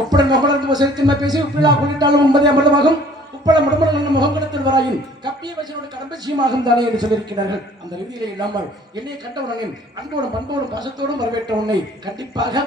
ஒப்பட நுகர்ந்து வசதித்தின்மை பேசி உப்பிழா கொண்டிட்டாலும் உண்பதை அமிர்தமாகும் உப்பள முடமுடன் முகங்கடத்தில் வராயின் கப்பிய வசனோட கடம்பசியமாகும் தானே என்று சொல்லியிருக்கிறார்கள். அந்த ரீதியிலே இல்லாமல் என்னை கண்டவனின் அன்போடும் பண்போடும் பாசத்தோடும் வரவேற்ற உன்னை கண்டிப்பாக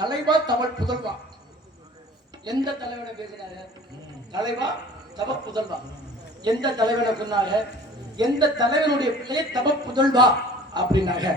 தலைவா தவள் புதல்வா எந்த தலைவனை பேசினாங்க? தலைவா தவ புதல்வா எந்த தலைவனை சொன்னாங்க? எந்த தலைவனுடைய பிள்ளை தவ புதல்வா அப்படின்னாங்க.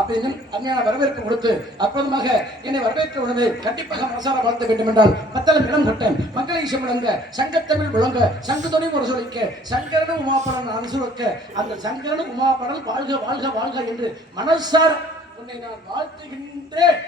அப்படின்னு அருமையான வரவேற்பு கொடுத்து அற்புதமாக என்னை வரவேற்ற உடனே கண்டிப்பாக மனசார வாழ்த்த வேண்டும் என்றால் மத்தளம் இடம் கொட்டேன் மக்களை விளங்க சங்கத்தமிழ் விளங்க சங்கத்தொடை ஒரு சொல்லிக்க சங்கரனும் உமாபடல் அனுசரிக்க அந்த சங்கரனும் உமாபடல் வாழ்க வாழ்க வாழ்க என்று மனசார உன்னை நான் வாழ்த்துகின்றேன்.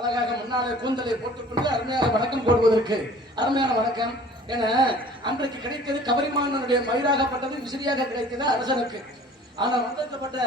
அழகாக முன்னாலே கூந்தலை போட்டுக்கொண்டு அருமையாக வணக்கம் போடுவதற்கு அருமையான வணக்கம் என அன்றைக்கு கிடைத்தது கவரிமானுடைய மயிராகப்பட்டது விசிறியாக கிடைத்தது அரசனுக்கு. ஆனால் வந்திருக்கப்பட்ட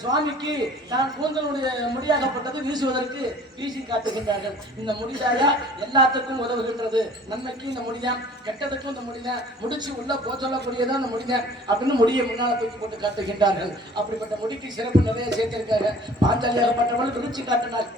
சுவாமிக்கு தான் கூந்தலுடைய முடியாகப்பட்டது வீசுவதற்கு வீசி காட்டுகின்றார்கள். இந்த முடிதாயா எல்லாத்துக்கும் உதவுகின்றது. நன்மைக்கு இந்த முடிதான், கெட்டதுக்கும் இந்த முடிதான், முடிச்சு உள்ள போ சொல்லக்கூடியதான் இந்த முடிதான் அப்படின்னு முடியை முன்னால் தூக்கி போட்டு காட்டுகின்றார்கள். அப்படிப்பட்ட முடிக்கு சிறப்பு நிறைய சேர்த்திருக்காங்க. பாஞ்சாலியாகப்பட்டவள் விரிச்சு காட்டினார்.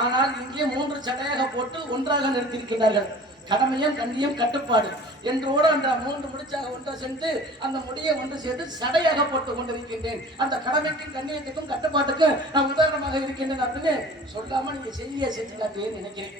ஆனால் இங்கே 3 சடையாக போட்டு ஒன்றாக நிறுத்தியிருக்கிறார்கள். கடமையும் கண்ணியம் கட்டுப்பாடு என்றோடு அந்த 3 முடிச்சாக ஒன்றை சென்று அந்த முடியை ஒன்று சேர்த்து சடையாக போட்டுக் கொண்டிருக்கின்றேன். அந்த கடமைக்கும் கண்ணியத்துக்கும் கட்டுப்பாட்டுக்கும் நான் உதாரணமாக இருக்கின்றேன் அப்படின்னு சொல்லாம நீங்க செய்தியை செஞ்சு காட்டுன்னு நினைக்கிறேன்.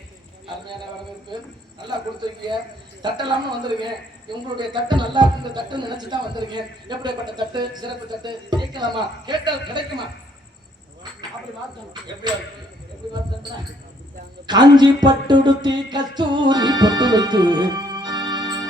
அருமையான வரவேற்பு நல்லா கொடுத்துருக்கீங்க. தட்டெல்லாம வந்திருக்கேன். உங்களுடைய தட்டு நல்லா இந்த தட்டு நினைச்சுதான் வந்திருக்கேன். எப்படிப்பட்ட தட்டு? சிறப்பு தட்டு. கேட்கலாமா? கேட்டால் கிடைக்குமா? அப்படி மாத்தணும். எப்படி மாத்தா காஞ்சி பட்டுடுத்தி கஸ்தூரி பொட்டு வைத்து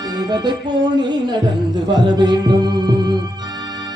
தேவதை போனி நடந்து வர வேண்டும்.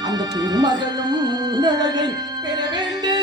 அந்த திருமகளும் உன்னழகை பெற வேண்டு.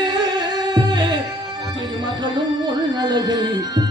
திருமகளும் உன்னழகை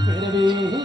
பெற வேண்டும்.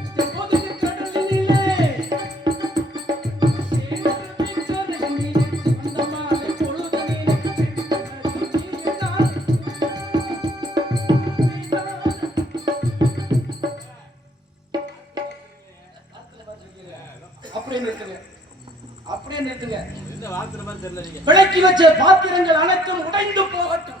விளக்கி வச்ச பாத்திரங்கள் அனைத்தும் உடைந்து போகட்டும்.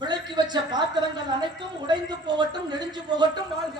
விளக்கி வச்ச பாத்திரங்கள் அனைத்தும் உடைந்து போகட்டும், நெடிஞ்சு போகட்டும். வாழ்க.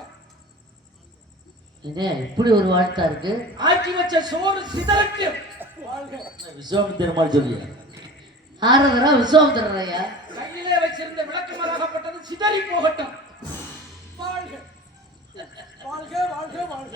இப்படி ஒரு வாழ்த்தா இருக்கு. ஆக்கி வச்ச சோறு சிதறட்டு. வாழ்க. விஸ்வாமித்திரமால் சொல்லிய ஆரவரா விஸ்வாமித்திரரையா கையிலே வச்சிருந்த விளக்கமராகப்பட்டது சிதறி போகட்டும். வாழ்க வாழ்க வாழ்க வாழ்க.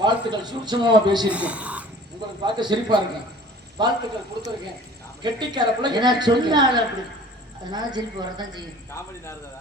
வாழ்த்துக்கள் சூட்சமாக பேசியிருக்கேன். உங்களுக்கு பார்க்க சிரிப்பா இருக்கேன். வாழ்த்துக்கள் கொடுத்துருக்கேன். கெட்டிக்கார பிள்ளை சொன்னால அப்படி அதனால சிரிப்பு வரதான் செய்யும்.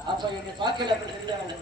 அப்ப என்னை பார்க்கல அப்படி தெரியாது.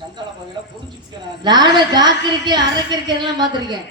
சந்தான பகுதியில புரிஞ்சுக்கிறேன். நானும் காக்கிருக்கேன் அரைக்கிருக்கேன் எல்லாம் பார்த்திருக்கேன்.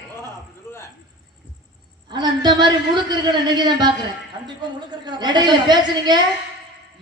ஆனா இந்த மாதிரி முழுக்க இருக்கிற இன்னைக்கு தான் பாக்குறேன். கண்டிப்பா முழுக்க இருக்கிற இடையில பேசுறீங்க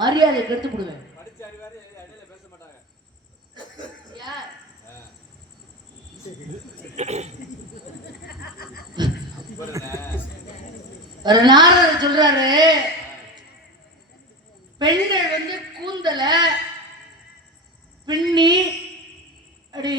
மரியாதை கெடுத்து விடுவேன். ஒரு நாரதர் சொல்றாரு, பெண்கள் கூந்தல பின்னி அப்படி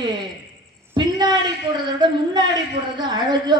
பின்னாடி போடுறத விட முன்னாடி போடுறது அழகோ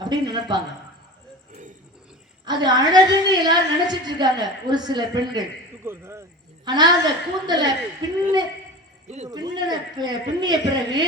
அப்படின்னு நினைப்பாங்க. அது அழகுன்னு எல்லாரும் நினைச்சிட்டு இருக்காங்க ஒரு சில பெண்கள். ஆனா அந்த கூந்தல பின்னிய பிறகு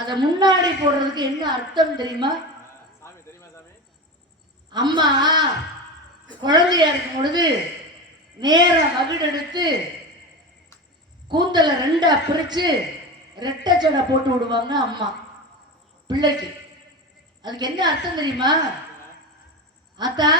அத முன்னாடி போடுறதுக்கு என்ன அர்த்தம் தெரியுமா? அம்மா குழந்தையா இருக்கும் பொழுது நேர மகிழெடுத்து கூந்தலை 2ஆ பிரிச்சு ரெட்டை சடை போட்டு விடுவாங்க அம்மா பிள்ளைக்கு. அதுக்கு என்ன அர்த்தம் தெரியுமா? அத்தா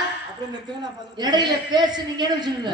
இடையில பேசுனீங்கன்னு வச்சுக்கோங்க.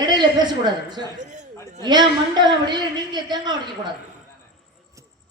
இடையில பேசக்கூடாது. ஏன் மண்டலம் வழியில நீங்க தேங்காய் உடைக்க கூடாது.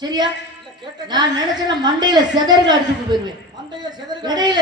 சரியா? நான் நினைச்சேன்னா மண்டையில செதறுக அடிச்சுட்டு போயிருவேன். இடையில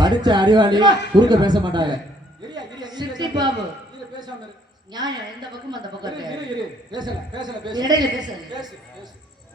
படிச்ச அறிவாளி குறுக்க பேச மாட்டாங்க. சிட்டி பாபு நியாயம் எந்த பக்கம் அந்த பக்கம் இடையில பேச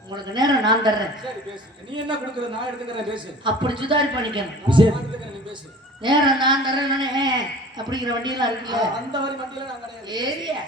உங்களுக்கு நேரம் நான் தர்றேன். சரி பேசு. நீ என்ன கொடுக்குற? நான் எடுத்துக்கிறேன், பேசு. அப்படி சுதாரி பண்ணிக்கணும். விஷயம் நான் எடுத்துக்கிறேன், நீ பேசு. நேரம் நான் தர்றேன் அப்படிங்கிற வண்டியெல்லாம் இருக்குல்ல, அந்த மாதிரி வண்டியில நான் கிடையாது. ஏரியா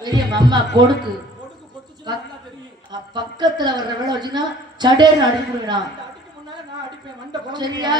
பெரிய மம்மா கொடுக்கு கொடுக்கு கொத்துச்சு நல்லா தெரியும். பக்கத்துல வர்ற வேலை வச்சுன்னா சடேன்னு அடிக்கணும்னா. இந்த அடிக்கு முன்னால நான் அடிப்பேன், மண்டை குழம்பு. சரியா?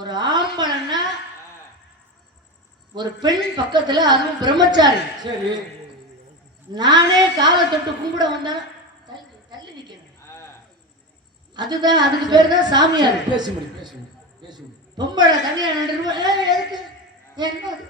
ஒரு ஆம்பளைன்னா ஒரு பெண் பக்கத்துல, அதுவும் பிரம்மச்சாரி, சரி நானே காலை தொட்டு கும்பிட வந்தேன் தள்ளி தள்ளி நிக்கணும். அதுதான், அதுக்கு பேர் தான் சாமியார். பேச முடியும், பேச முடியும், பேச முடியும். பொம்பளை தனியா நின்று எதுக்கு என்ன அது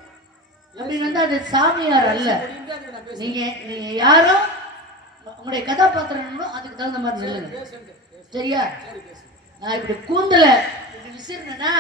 அப்படின்னு வந்தா அது சாமியார் அல்ல. நான் பேச நீங்க நீங்க யாரோ உங்களுடைய கதாபாத்திரம் அதுக்கு தகுந்த மாதிரி சொல்லுங்க. பேசுங்க. சரியா? சரி பேசு. நான் இப்படி கூந்தல இப்படி விசிறினா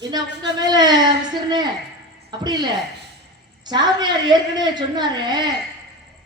என்ன உங்க மேல விசிறினேன் அப்படி இல்ல. சாமியார் ஏற்கனவே சொன்னாரு,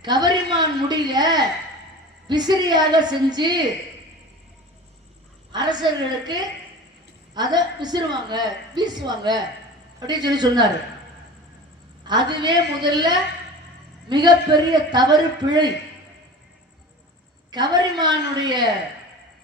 கவரிமான் முடியல விசிறியாக செஞ்சு அரசர்களுக்கு அதை விசிறுவாங்க, வீசுவாங்க அப்படின்னு சொல்லி சொன்னாரு. அதுவே முதல்ல மிகப்பெரிய தவறு, பிழை. கவரிமானுடைய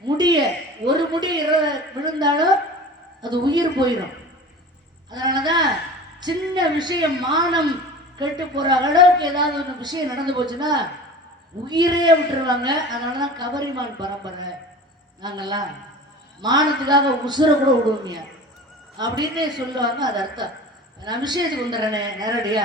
முடிய ஒரு முடி விழுந்தாலும் அது உயிர் போயிடும். அதனாலதான் சின்ன விஷயம், மானம் கெட்டு போற அளவுக்கு ஏதாவது ஒரு விஷயம் நடந்து போச்சுன்னா உயிரே விட்டுருவாங்க. அதனாலதான் கவரிமான் பரம்பரை. நாங்கெல்லாம் மானத்துக்காக உசுரை கூட விடுவோங்க அப்படின்னு சொல்லுவாங்க. அது அர்த்தம். நான் விஷயத்துக்கு வந்துடுறேனே நேரடியா.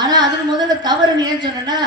ஆனா அதுக்கு முதல்ல தவறுன்னு ஏன் சொன்னேன்னா,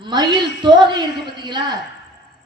மயில் தோகை இருக்கு பார்த்தீங்களா,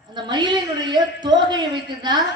அந்த மயிலினுடைய தோகையை வைத்துதான்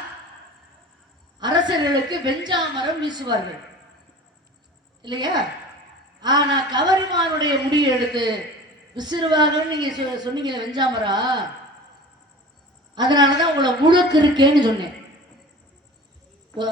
அரசர்களுக்கு வெஞ்சாமரம் வீசுவார்கள் இல்லையா? ஆனா கவரிமானுடைய முடியை எடுத்து விசிறுவாங்கன்னு நீங்க சொன்னீங்களே வெஞ்சாமரம், அதனாலதான் உங்களை முழுக்கு இருக்கேன்னு சொன்னேன்.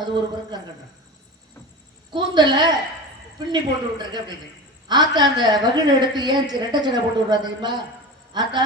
அது ஒரு புறம் இருக்கட்டும். கூந்தல பின்னி போட்டு விட்டுருக்க அப்படின்னு ஆத்தா அந்த வகில் எடுத்து ஏன் ரெட்டச்சடை போட்டு விடுறா தெரியுமா? ஆத்தா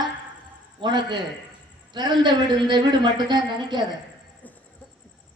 உனக்கு பிறந்த வீடு இந்த வீடு மட்டும்தான் நினைக்காத.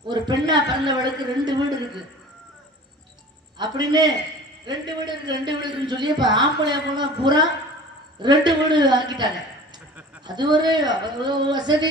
ஒரு பெண்ணா பிறந்தவளுக்கு 2 வீடு இருக்கு அப்படின்னு, 2 வீடு இருக்கு 2 வீடு இருக்குன்னு சொல்லி இப்ப ஆம்பளையா போனா பூரா 2 வீடு ஆக்கிட்டாங்க. அது ஒரு வசதி.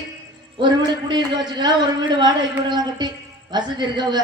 ஒரு வீடு குடியிருக்க வச்சுக்கலாம், ஒரு வீடு வாடகைக்கு வீடெல்லாம் கட்டி வசதி இருக்கவங்க.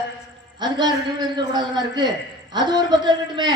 அதுக்காக 2 வீடு இருக்கக்கூடாதுன்னா இருக்கு. அது ஒரு பக்கம் இருக்கட்டுமே.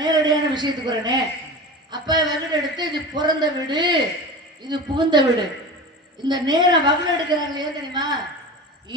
நேரடியான விஷயத்துக்கு வரனே. அப்ப வகுடு எடுத்து இது பிறந்த வீடு, இது புகுந்த வீடு. இந்த நேரம் வகுடு எடுக்கிறாங்க ஏன் தெரியுமா?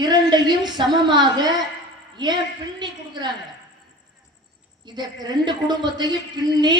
இரண்டையும் சமமாக ஏன் பின்னி கொடுக்குறாங்க? இத 2 குடும்பத்தையும் பின்னி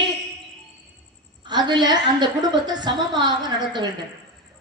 அதுல அந்த குடும்பத்தை சமமாக நடத்த வேண்டும்.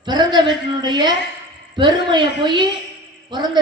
பிறந்த வீட்டினுடைய பெருமையை போய் பிறந்த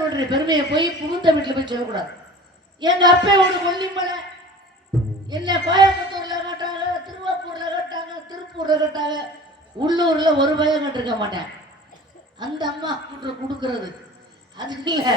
வீட்டுடைய பெருமையை போய் புகுந்த வீட்டுல போய் சொல்லக்கூடாது. எங்க அப்பா ஒரு கொல்லிமலை என்ன கோயம்புத்தூர்ல கட்டாங்க, திருவாப்பூர்ல கட்டாங்க, திருப்பூர்ல கட்டாங்க, உள்ளூர்ல ஒரு பயம் கட்டிருக்க மாட்டேன். அந்த அம்மா கொடுக்கறது அது இல்ல.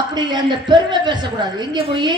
அப்படி அந்த பெருமை பேசக்கூடாது. எங்க போய்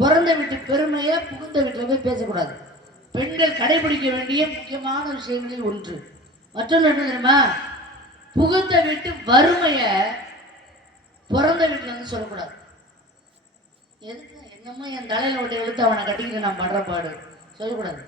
பிறந்த வீட்டு பெருமையை புகுந்த வீட்டுல போய் பேசக்கூடாது. பெண்கள் கடைபிடிக்க வேண்டிய முக்கியமான விஷயங்களில் ஒன்று. மற்றொன்று என்ன தெரியுமா? புகுந்த வீட்டு வறுமைய பிறந்த வீட்டுல இருந்து சொல்லக்கூடாது. எதுக்கு என்னமோ என் தலையில விட்டு எழுத்து அவனை கட்டிக்கிட்டு நான் படுற பாடு சொல்லக்கூடாது.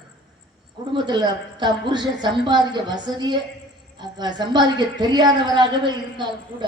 குடும்பத்துல தான் புருஷன் சம்பாதிக்க வசதியே சம்பாதிக்க தெரியாதவராகவே இருந்தாலும் கூட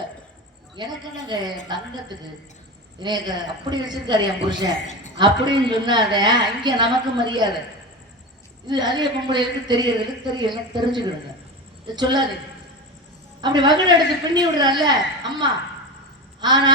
எனக்கு என்னங்க தங்கத்துக்கு எனக்கு அப்படி வச்சிருக்காரு என் புருஷன் அப்படின்னு சொன்னாத அங்கே நமக்கு மரியாதை. இது அதே பொம்பளைகளுக்கு தெரியறதுக்கு தெரியல, தெரிஞ்சுக்கிடுங்க, சொல்லாது. அப்படி வகுடு எடுத்து பின்னி விடுறான்ல அம்மா. ஆனா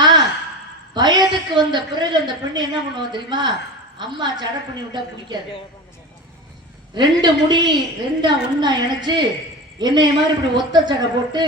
வயதுக்கு வந்த பிறகு அந்த பெண்ணு என்ன பண்ணுவோம் தெரியுமா? அம்மா சடை பண்ணி விட்டா பிடிக்காது. 2 முடி 2 ஒண்ணா இணைச்சு என்னைய மாதிரி இப்படி ஒத்த சடை போட்டு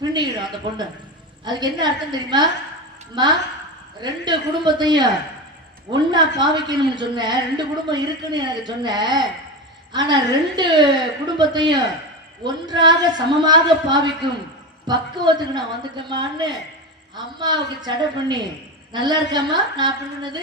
பின்னிக்கிடும் அந்த பொண்ணு. அதுக்கு என்ன அர்த்தம் தெரியுமா? அம்மா 2 குடும்பத்தையும் ஒன்னா பாவிக்கணும்னு சொன்னேன். 2 குடும்பம் இருக்குன்னு எனக்கு சொன்னேன். ஆனா 2 குடும்பத்தையும் ஒன்றாக சமமாக பாவிக்கும் பக்குவத்துக்கு நான் வந்துட்டேமான்னு அம்மாவுக்கு சடை பண்ணி, நல்லா இருக்காமா நான் பண்ணினது,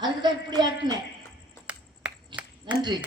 அதுக்குதான் இப்படி ஆட்டினேன். நன்றி.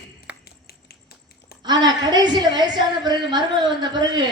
ஆனா கடைசியில வயசான பிறகு மருமக வந்த பிறகு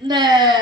இந்த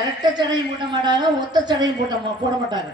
ரெட்டை சடையும் போட்ட மாட்டாங்க, ஒத்த சடையும் போட மாட்டாங்க.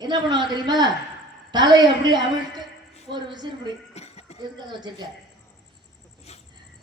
என்ன பண்ணுவாங்க தெரியுமா? தலையை அப்படி அவிழ்த்து ஒரு விசிறு பிடி எதுக்கு அதை வச்சிருக்க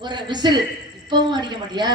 ஒரு விசிறு இப்பவும் அடிக்க மாட்டியா?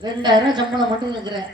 2000 சம்பளம் மட்டும் இருக்கிறேன்.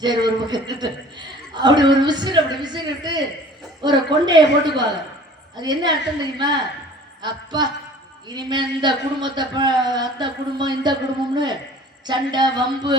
சரி ஒரு பக்கம் அப்படி ஒரு விசிறிட்டு ஒரு கொண்டையை போட்டுக்குவாங்க. அது என்ன அர்த்தம் தெரியுமா? அப்பா இனிமே இந்த குடும்பத்தை அந்த குடும்பம் இந்த குடும்பம்னு சண்டை வம்பு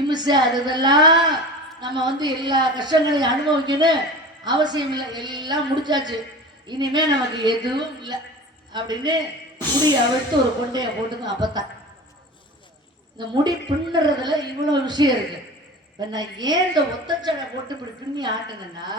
இமிசை அதெல்லாம் நம்ம வந்து எல்லா கஷ்டங்களையும் அனுபவிக்கணும் அவசியம் இல்லை, எல்லாம் முடிச்சாச்சு, இனிமே நமக்கு எதுவும் இல்லை அப்படின்னு முடியை அவிழ்த்து ஒரு கொண்டையை போட்டுக்கும். அப்பத்தான் இந்த முடி பின்னுறதுல இவ்வளவு விஷயம் இருக்கு. இப்ப நான் ஏன் இந்த ஒத்தச்சடை போட்டு இப்படி பின்னி ஆட்டுங்கன்னா,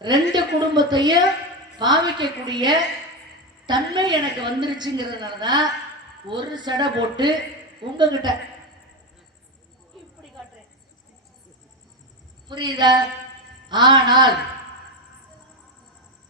2 குடும்பத்தையும் பாவிக்கக்கூடிய தன்மை எனக்கு வந்துருச்சுங்கிறதுனாலதான் ஒரு சடை போட்டு உங்ககிட்ட இப்படி காட்டுறேன். புரியுதா? ஆனால்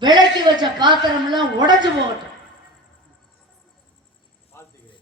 விளக்கி வச்ச பாத்திரம் எல்லாம் உடைஞ்சு போகட்டும்,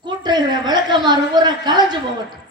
கூட்டுற விளக்கமாறு பூரா களைஞ்சு போகட்டும்.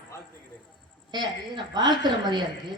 வாழ்த்துற மாதிரியா இருக்கு.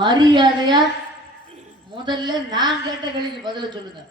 மரியாதையா முதல்ல நான் கேட்ட கேள்விக்கு பதில சொல்லுங்க.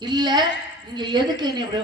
இல்ல நீங்க எதுக்கு நீ இப்படி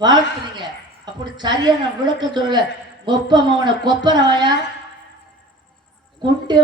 வாழ்த்துறீங்க? அப்படி சரியான விளக்க சொல்ல கொப்பமவனை கொப்பரவாயா கொண்டே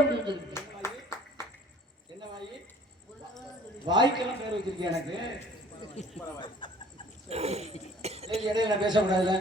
வாய்க்கெல்லாம் பேர் வச்சிருக்கேன் எனக்கு. இடையில பேசக்கூடாதுல.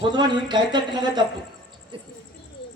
பொதுவா நீ கை தட்டினதே தப்பு.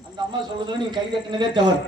அந்த அம்மா சொல்றது நீ கை தட்டினதே தவறு.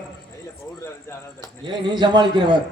ஏன் நீ சமாளிக்கிறவர்?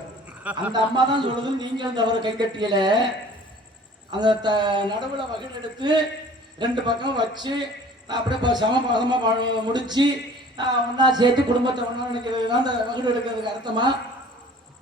அந்த அம்மா தான் சொல்றது நீங்களும் தவறு கை தட்டியல. அந்த நடுவுல வகை எடுத்து 2 பக்கம் வச்சு அப்படியே சமபாதமா முடிச்சு ஒன்னா சேர்த்து குடும்பத்தை ஒன்னா நினைக்கிறது தான் அந்த வகுடு எடுக்கிறதுக்கு அர்த்தமா?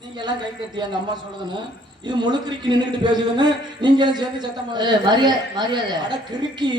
நீங்க எல்லாம் கை கட்டி அந்த அம்மா சொல்லுதுன்னு இது முழுக்கிரிக்கி நின்றுட்டு பேசுதுன்னு நீங்களும் சேர்ந்து சத்தமா மரியாதை அட கிறுக்கி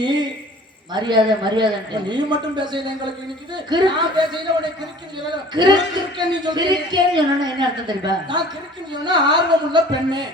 மரியாதை மரியாதை நீ மட்டும் பேசல எங்களுக்கு இன்னைக்கு நான் பேசல உனக்கு கிறுக்கின்னு சொல்லல. கிறுக்கின்னு சொன்னா என்ன அர்த்தம் தெரியுமா? நான் கிறுக்கின்னு சொன்னா ஆர்வம் உள்ள பெண்ணே,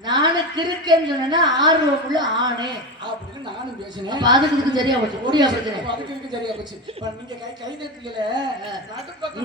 நானும் கிறுக்கேன்னு சொன்னா ஆர்வம் உள்ள ஆணே அப்படின்னு நானும் பேசினேன். அதுக்கு சரியா போச்சு, முடியா பிரச்சனை அதுக்கு சரியா போச்சு. நீங்க கை தட்டல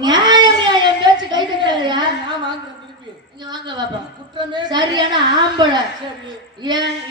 நியாயம் பேச்சு கை தட்டலையா? நான் வாங்குறேன் திருப்பி. இங்க வாங்க பாப்பா. குற்றமே சரியான ஆம்பளை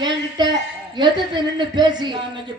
என்கிட்ட எதிர்த்து நின்று பேசி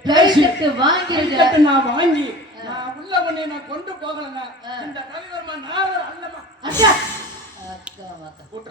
பேசிட்டு வாங்கிருக்க. நான் வாங்கி நான் உள்ள பண்ணி நான் கொண்டு போகலங்க. இந்த ரவிவர்மா நாவர் அல்லமா அச்சா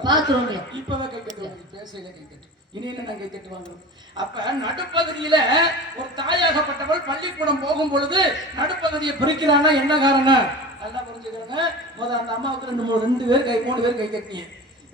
பாத்துறோம். இப்பவே கை கட்டுவாங்க, பேசல கை கட்டு. இனியில நான் கை கட்டு வாங்குறோம். அப்ப நடுப்பகுதியில ஒரு தாயாகப்பட்டவள் பள்ளிக்கூடம் போகும் பொழுது நடுப்பகுதியை பிரிக்கிறான்னா என்ன காரணம் நல்லா புரிஞ்சுக்கிறேங்க. முதல் அந்த அம்மாவுக்கு 2 பேர் 3 பேர் கை கட்டினீங்க.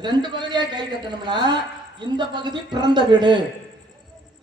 2 பகுதியா கை கட்டணும்னா இந்த பகுதி பிறந்த வீடு,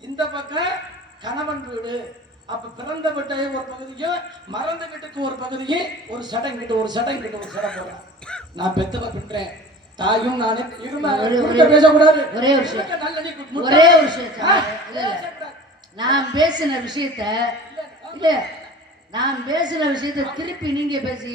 இந்த பக்கம் கணவன் வீடு. அப்ப பிறந்த வீட்டை ஒரு பகுதியும் மறந்த வீட்டுக்கு ஒரு பகுதியும் ஒரு சடங்கிட்டு ஒரு சடங்கிட்டு ஒரு சடம் போடுறேன். நான் பெத்தவ பின்றேன், தாயும் நானே பேசக்கூடாது. ஒரே ஒரு விஷயம் நான் பேசின விஷயத்த இல்ல நான் பேசின விஷயத்த திருப்பி நீங்க பேசி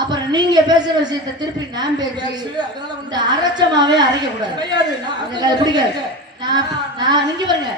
அப்புறம் நீங்க பேசுற விஷயத்த திருப்பி நான் பேசி இந்த அரைச்சமாவே அரைக்க கூடாது. பிடிக்காது. நான் நீங்க பாருங்க,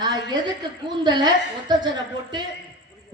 நான் எதுக்கு கூந்தல ஒத்தச்சடை போட்டு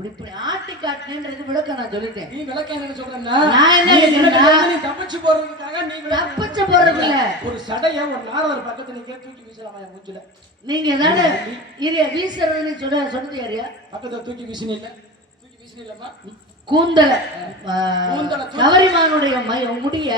இப்படி ஆட்டி காட்டினேன்றது விளக்கம் நான் சொல்லிட்டேன். நீ விளக்கம் என்ன சொல்றேன்னா நான் என்ன கேக்குறேன்னா நீ தப்பிச்சு போறதுக்காக நீ தப்பிச்சு போறது இல்ல. ஒரு சடைய ஒரு நாரவர் பக்கத்துல நிக்க தூக்கி வீசலாமா என் மூஞ்சில? நீங்க தானே இது வீசுறதுன்னு சொன்னது யாரியா? பக்கத்துல தூக்கி வீசினி இல்ல, தூக்கி வீசினி இல்லம்மா. கூந்தல கவரிமானுடைய முடிய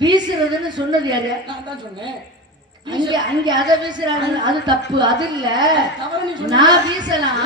வீசுறதுன்னு சொன்னது யாரியா? நான் தான் சொன்னேன். அங்க அத வீசுறாங்க, அது தப்பு, அது இல்ல. நான் வீசலாம்,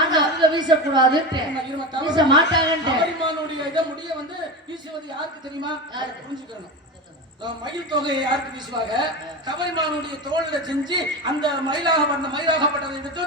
ஆனா அவங்க வீசக்கூடாது, வீச மாட்டாங்கன்னு. கவரிமானுடைய இத முடிய வந்து வீசுவது யாருக்கு தெரியுமா? புரிஞ்சுக்கணும். மயில் தொகையை யாருக்கு வீசுவாங்க? கவரிமானுடைய தோளில செஞ்சு அந்த மயிலாகப்பட்டதை எடுத்து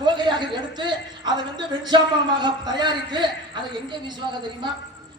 தோகையாக எடுத்து அதை வந்து வெண்சாம்பலமாக தயாரித்து அதை எங்கே வீசுவாங்க தெரியுமா?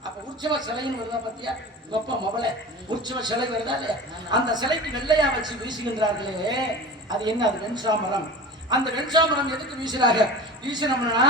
அப்ப உற்சவ சிலைன்னு வருதா பத்தியா? வெப்ப மொபல உற்சவ சிலை வருதா இல்லையா? அந்த சிலைக்கு வெள்ளையா வச்சு வீசுகின்றார்களே, அது என்ன? அது வெண்சாமரம். அந்த வெண்சாமரம் எதுக்கு வீசுறாங்க? வீசினோம்னா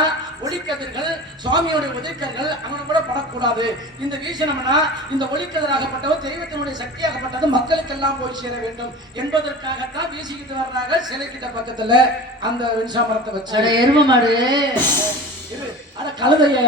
ஒளிக்கதிர்கள் சுவாமியோடைய ஒளிக்கதிர்கள் அவனை கூட படக்கூடாது. இந்த வீசினோம்னா இந்த ஒளிக்கதிராகப்பட்டவர் தெய்வத்தினுடைய சக்தியாகப்பட்டது மக்களுக்கெல்லாம் போய் சேர வேண்டும் என்பதற்காகத்தான் வீசிக்கிட்டு வர்றாங்க. சிலைக்கிட்ட பக்கத்துல அந்த வெண்சாமரத்தை வச்சு. எரும மாடு இது அட கழுதைய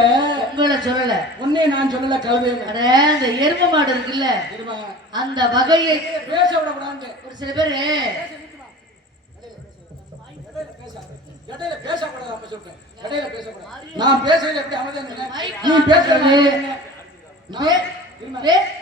உங்களை சொல்லல, உன்னே நான் சொல்லல கழுதைய. அட அந்த எரும மாடு இருக்குல்ல, இருமா அந்த வகையை பேச விடக்கூடாது. ஒரு சில பேரு இடையில பேசக்கூடாது. அப்ப சொல்றேன் இடையில பேசக்கூடாது. நான் பேசல எப்படி அமைதியா இருந்தேன்? நீ பேசுறது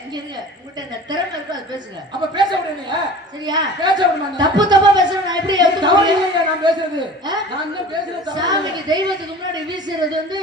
இங்க இருங்க, உங்ககிட்ட இந்த திறமை இருக்கோ அது பேசுங்க. அப்ப பேச விடுங்க. சரியா? பேச விடுமா? தப்பு தப்பா பேசுறேன் நான் எப்படி ஏத்துக்க தவறு முடியும்? இல்லையா நான் பேசுறது? நான் என்ன பேசுறது தவறு இல்லையா? சாமிக்கு தெய்வத்துக்கு முன்னாடி வீசுறது வந்து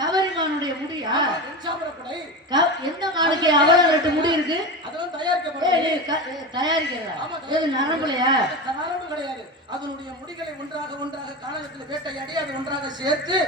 கவரிமானுடைய முடியா? வெண்சாமரப்படை எந்த மானுக்கு அவ்வளவு ரெட்டு முடி இருக்கு? அதெல்லாம் தயாரிக்கப்படுது. தயாரிக்கிறதா? இது நரம்புலையா? நரம்பு கிடையாது. அதனுடைய முடிகளை ஒன்றாக ஒன்றாக காலகட்டத்தில் வேட்டையாடி அது ஒன்றாக சேர்த்து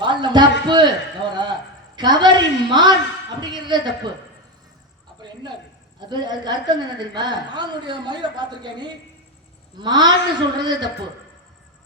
வாழ. தப்பு. தவறா? கவரி மான் அப்படிங்கிறதே தப்பு. அப்புறம் என்ன அது? அதுக்கு அர்த்தம் என்ன தெரியுமா? மானுடைய மயிரை பார்த்திருக்கியா நீ? மான்னு சொல்றதே தப்பு.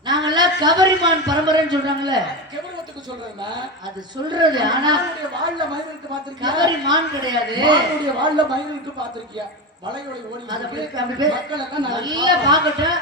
நாங்கெல்லாம் கவரிமான் பரம்பரைன்னு சொல்றாங்கல்ல, கெவரத்துக்கு சொல்றேன்னா அது சொல்றது. ஆனா மானுடைய வாள்ல மயில் இருக்கு பார்த்திருக்கியா? கவரிமான் கிடையாது. மானுடைய வாள்ல மயில் இருக்கு பார்த்திருக்கியா? வளையோட ஓடி அது இருக்கு. அப்படி மக்கள் எல்லாம் நல்லா பாக்கட்டும்.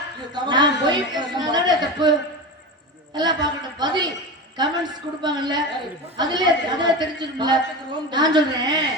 நான் போய் பேசினாதானே தப்பு. நல்லா பாக்கட்டும். பதில் கமெண்ட்ஸ் கொடுப்பாங்கல்ல, அதுல தெரிஞ்சுக்கணும்ல. நான் சொல்றேன்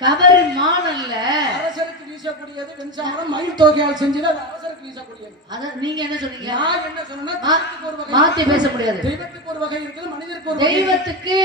கவரி மான் அல்ல. அரசருக்கு வீசக்கூடியது வெண்சாமரம் மயில் தொகையால் செஞ்சது. அது அரசருக்கு வீசக்கூடியது. அத நீங்க என்ன சொல்றீங்க? நான் என்ன சொன்னேன்னா தெய்வத்துக்கு ஒரு வகை, மாத்தி பேச முடியாது. தெய்வத்துக்கு ஒரு வகை இருக்குது, மனிதருக்கு ஒரு வகை. தெய்வத்துக்கு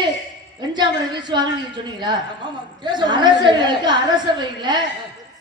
வெஞ்சாமரம் வீசுவாங்க நீங்க சொன்னீங்களா? ஆமா பேச. அரசர்களுக்கு அரசவையில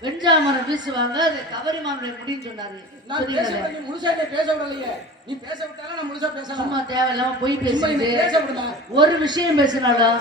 வெஞ்சாமரம் வீசுவாங்க. அது கவரிமானுடைய முடின்னு சொன்னாரு. நான் பேச நீ முழுசா பேச விடலையே. நீ பேச விட்டாலும் நான் முழுசா பேசலாம். சும்மா தேவையில்லாம போய் பேசிட்டு பேச விடுமா? ஒரு விஷயம் பேசினாலும்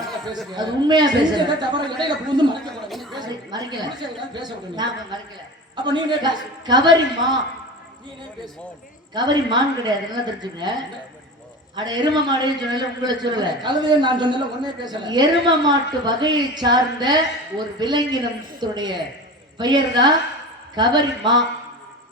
அது உண்மையா பேசுறேன். தவற இடையில புகுந்து மறைக்க கூடாது. நீ பேச மறைக்கல. பேச விடுங்க. நான் மறைக்கல. அப்ப நீனே பேசு. கவரிமா நீனே பேசு. கவரிமான் கிடையாது. நல்லா தெரிஞ்சுங்க. அட எரும மாடையும் சொல்லல, உங்களை சொல்லல. கழுதையை நான் சொன்னல, ஒன்னே பேசல. எரும மாட்டு வகையை சார்ந்த ஒரு விலங்கினத்துடைய பெயர் தான் கவரிமா.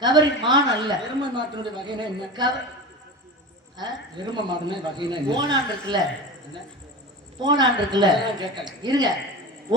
கவரிமான் அல்ல. எருமை மாட்டினுடைய வகைனா என்ன? எருமை மாடுனா வகைனா என்ன? ஓணான் இருக்குல்ல, ஓணான் இருக்குல்ல, கேட்கல இருங்க,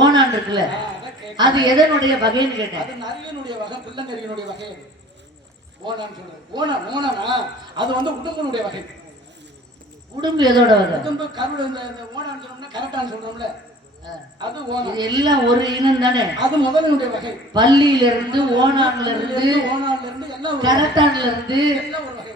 ஓணான் இருக்குல்ல, அது எதனுடைய வகைன்னு கேட்டேன். அது நரியனுடைய வகை, பிள்ளைநரியனுடைய வகை. அது ஓணான்னு சொல்றது. ஓணானா அது வந்து உடும்பனுடைய வகை. உடும்பு எதோட வகை? உடும்பு கருடு. இந்த ஓணான்னு சொன்னோம்னா கரெக்டான்னு சொல்றோம்ல, அது ஓணான். இது எல்லாம் ஒரு இனம் தானே. அது முதலினுடைய வகை. பள்ளியில இருந்து ஓணான்ல இருந்து எல்லாம் கரட்டான்ல இருந்து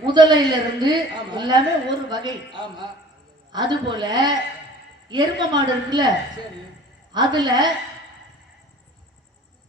முதலையில இருந்து எல்லாமே ஒரு வகை. ஆமா. அது போல எரும மாடு இருக்குல்ல, அதுல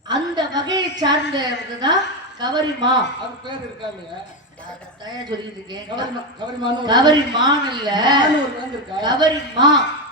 அந்த வகையை சார்ந்ததுதான் கவரிமா. அது பேர் இருக்கா இல்லையா? சொல்லிட்டு இருக்கேன். கவரிமான் இல்ல, கவரிமா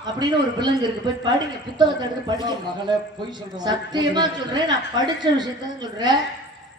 அப்படின்னு ஒரு விலங்கு இருக்கு. போய் படிங்க, புத்தகத்தை எடுத்து படிங்க. மகளே பொய் சொல்றேன், சத்தியமா சொல்றேன். நான் படிச்ச விஷயத்தான் சொல்றேன்.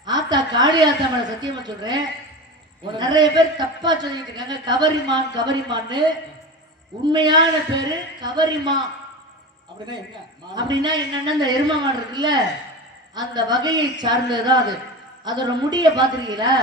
ஆத்தா காளி ஆத்தா மேல சத்தியமா சொல்றேன். நிறைய பேர் தப்பா சொல்லிட்டு இருக்காங்க. கவரிமான் கவரிமான்னு உண்மையான பேரு கவரிமா. அப்படின்னா என்னன்னா இந்த எரும மாடு இருக்குல்ல, அந்த வகையை சார்ந்ததுதான் அது. அதோட முடிய பாத்துருக்கீங்களா?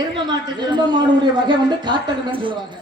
எரும மாட்டுக்கு எரும மாடுடைய வகை வந்து காட்டெருமைன்னு சொல்லுவாங்க.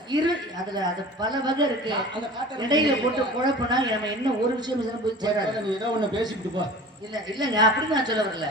அதுல அது பல வகை இருக்கு. இடையில போட்டு குழப்பனா நம்ம என்ன ஒரு விஷயம் போய் சேராது. நீ ஏதோ ஒண்ணு பேசிட்டு போ. இல்லங்க அப்படி நான் சொல்ல வரல.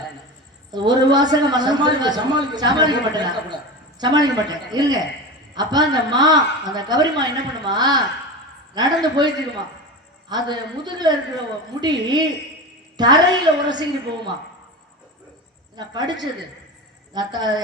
ஒரு வாசகம் சமாளிக்க மாட்டேன். இருங்க. அப்ப அந்த அந்த கவரிமா என்ன பண்ணுமா, நடந்து போயிட்டு இருக்குமா, அது முதுகுல இருக்கிற முடி தரையில உரசிக்கிட்டு போகுமா. நான் படிச்சது.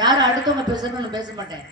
யாரும் அடுத்தவங்க பேசுறதுன்னு பேச மாட்டேன்.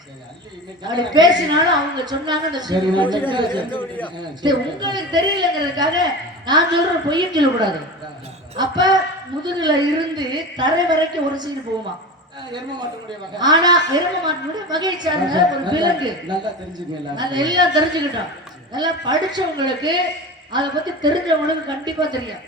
அப்படி பேசினாலும் அவங்க சொன்னாங்க. உங்களுக்கு தெரியலங்கிறதுக்காக நான் சொல்றேன், பொய்யும் சொல்லக்கூடாது. அப்ப முதுகுல இருந்து தரை வரைக்கும் உரசிட்டு போகுமா. ஆனா எரும மாட்டினுடைய வகை சார்ந்த ஒரு விலங்கு. எல்லாம் தெரிஞ்சுக்கிட்டோம். நல்லா படிச்சவங்களுக்கு அதை பத்தி தெரிஞ்சவங்களுக்கு கண்டிப்பா தெரியும்.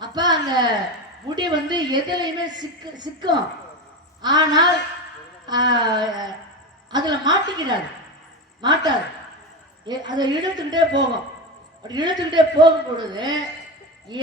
அப்ப அந்த முடி வந்து எதுலையுமே சிக்கும். ஆனால் அதுல மாட்டாது. அதை இழுத்துக்கிட்டே போகும். அப்படி இழுத்துக்கிட்டே போகும் பொழுது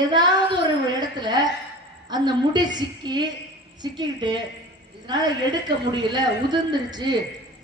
ஏதாவது ஒரு இடத்துல அந்த முடி சிக்கிக்கிட்டு இதனால எடுக்க முடியல, உதிர்ந்துருச்சு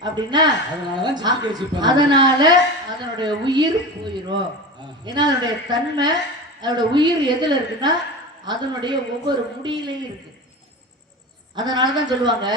அப்படின்னா அதனால அதனுடைய உயிர் போயிரும். ஏன்னா அதனுடைய தன்மை, அதோட உயிர் எதுல இருக்குன்னா அதனுடைய ஒவ்வொரு முடியிலையும் இருக்கு. அதனாலதான் சொல்லுவாங்க,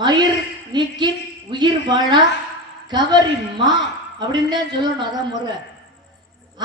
மயிர் நீக்கின் உயிர் வாழா கவரிமா அப்படின்னு தான் சொல்லணும். அதான் முறை.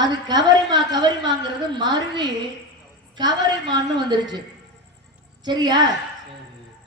அது கவரிமாங்கிறது மருவி கவரிமான்னு வந்துருச்சு. சரியா?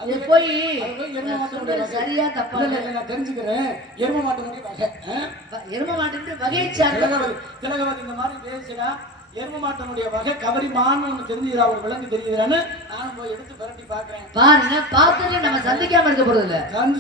அது போய் சரியா தப்பா நான் தெரிஞ்சுக்கிறேன். எரும மாட்டினுடைய வகை, எரும மாட்டினுடைய வகையை சார்ந்த திலகவதி இந்த மாதிரி பேசுறா. எரும மாட்டினுடைய வகை கவரிமான்னு ஒண்ணு தெரிஞ்சுக்கிறா, ஒரு விலங்கு தெரியுதுறான்னு நானும் போய் எடுத்து விரட்டி பாக்குறேன். பாருங்க, பார்த்துட்டு நம்ம சந்திக்காம இருக்க போறது இல்ல.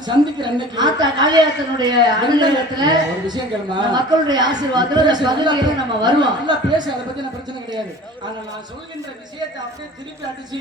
சந்திக்கிற அன்னைக்கு ஆத்தா காளியாத்தனுடைய அனுகிரகத்துல ஒரு விஷயம் கேளுமா, மக்களுடைய ஆசீர்வாதத்துல பகுதியில நம்ம வருவோம். நல்லா பேச, அதை பத்தி நான் பிரச்சனை கிடையாது. ஆனா நான் சொல்கின்ற விஷயத்தை அப்படியே திருப்பி அடிச்சு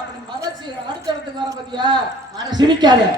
அப்படி மறைச்சு அடுத்தடுத்துக்கு வர பத்தியா, சிரிக்காத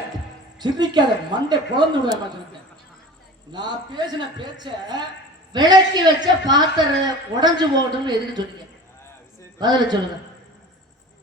சிரிக்காத மண்டை குழந்து விட. நான் பேசின பேச்ச விளக்கி வச்ச பாத்திரம் உடைஞ்சு போகட்டும்னு எதுக்கு சொன்னீங்க? பதில சொல்லுங்க.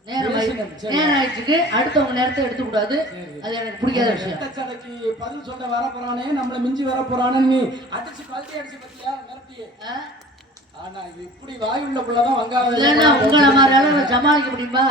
நேரம் ஆயிடுச்சுக்கு அடுத்தவங்க நேரத்தை எடுத்து கூடாது. அது எனக்கு பிடிக்காத விஷயம். பதில் சொல்ல வர போறானே, நம்மள மிஞ்சி வர போறானே, நீ அடிச்சு பல்ட்டி அடிச்சு பத்தியா மிரட்டி. ஆனா இப்படி வாயுள்ள புள்ளதான் வங்காளம் உங்களை மாதிரி சமாளிக்க முடியுமா?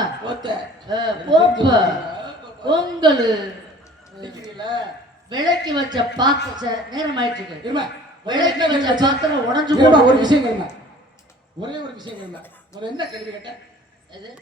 பொங்கல் விளக்கி வச்ச பாத்திரம் நேரம் ஆயிடுச்சுக்கு. விளக்கி வச்ச பாத்திரம் உடைஞ்சு போக. ஒரு விஷயம் கேளுங்க, ஒரே ஒரு விஷயம் கேளுங்க. என்ன கேள்வி கேட்டேன்?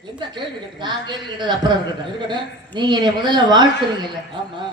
என்ன கேள்வி கேட்டேன்? நான் கேள்வி கேட்டது அப்புறம் இருக்கட்டும். நீங்க என்னை முதல்ல வாழ்த்துறீங்கல்ல? ஆமா.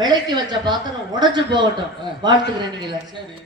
விளக்கி வச்ச பாத்திரம் உடைஞ்சு போகட்டும் வாழ்த்துக்கிறேன். நீங்க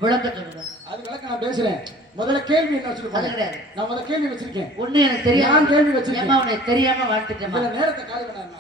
விளக்க சொல்லுங்க. அது விளக்க நான் பேசுறேன். முதல்ல கேள்வி என்ன வச்சிருக்கேன்? அது கிடையாது. நான் முதல்ல கேள்வி வச்சிருக்கேன். ஒண்ணு எனக்கு தெரியாம நான் கேள்வி வச்சிருக்கேன். உனக்கு தெரியாம வாழ்த்துட்டேன். நேரத்தை காலி பண்ணாம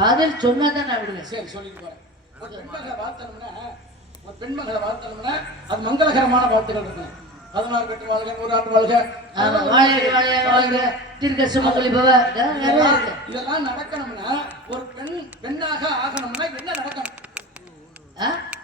பதில் சொன்னாதான் நான் விடுவேன். சரி, சொல்லிட்டு போறேன். ஒரு பெண்மகளை வாழ்த்தணும்னா அது மங்களகரமான வாழ்த்துக்கள் இருக்கணும். 16 பெற்று வாழ்க, 100 ஆண்டு வாழ்க, இதெல்லாம் நடக்கணும்னா ஒரு பெண்ணாக ஆகணும்னா என்ன நடக்கணும்?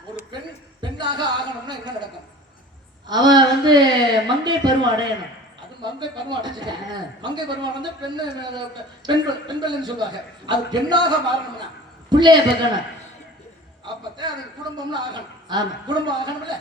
ஒரு பெண்ணாக ஆகணும்னா என்ன நடக்கும்? அவன் வந்து மங்கை பருவம் அடையணும். அது மங்கை பருவம் அடைஞ்சிட்டாங்க. மங்கை பருவம் வந்து பெண்கள் சொல்லுவாங்க. அது பெண்ணாக மாறணும்னா பிள்ளைய பார்க்கணும். அப்பதான் அது குடும்பம்னு ஆகணும். ஆமா, குடும்பம் ஆகணும்ல.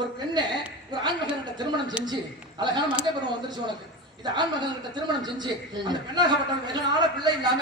ஒரு பெண்ணை ஒரு ஆண்மகன்கிட்ட திருமணம் செஞ்சு, அழகான மங்கை பருவம் வந்துருச்சு உனக்கு, இது ஆண்மகன்கிட்ட திருமணம் செஞ்சு அந்த பெண்ணாகப்பட்டவங்க வெகு நாள பிள்ளை இல்லாம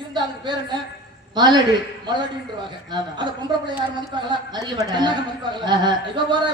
இருந்தா அதுக்கு பேர் என்ன? மலடி. மலடின்றவாங்க. அந்த பொம்பளை பிள்ளை யாரும் மதிப்பாங்களா? மதிக்க மாட்டாங்க. மதிப்பாங்களா? இவ போற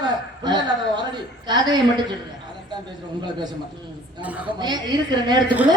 பிள்ளை இல்லாத வரடி. கதையை மட்டும் சொல்லுங்க. அதான் பேசுறேன், உங்களை பேச மாட்டேன். இருக்கிற நேரத்துக்குள்ள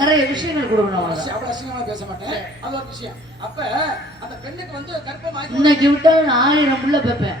நிறைய விஷயங்கள் கொடுக்கணும். அவ்வளவு அசிங்கமா பேச மாட்டேன். அது ஒரு விஷயம். அப்ப அந்த பெண்ணுக்கு வந்து கர்ப்பமாகி இன்னைக்கு விட்டா 1000 புள்ள பெப்பேன்.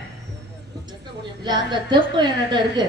இல்ல அந்த தெப்பு என்கிட்ட இருக்கு.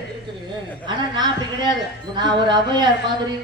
ஆனா நான் அப்படி கிடையாது. நான் ஒரு அவையார் மாதிரி,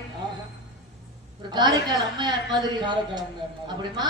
ஒரு காரைக்கால் அம்மையார் மாதிரி. அப்படிமா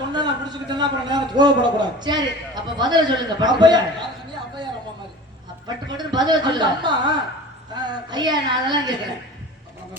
சொன்னா நான் புடிச்சுக்கிட்டேன்னா அப்புறம் நேரம் கோவப்படக்கூடாது. சரி, அப்ப பதில சொல்லுங்க. அவையார் அம்மா மாதிரி பட்டு பட்டு பதில சொல்லுங்க. அம்மா ஐயா, நான் அதெல்லாம் கேட்கிறேன்.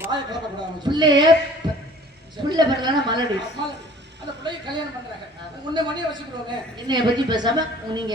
வாயை கிளப்பக்கூடாது. பிள்ளை பிறகு மலடி அந்த பிள்ளையை கல்யாணம் பண்றாங்க. முன்ன மணியை வச்சுக்கிறோங்க. என்னைய பத்தி பேசாம நீங்க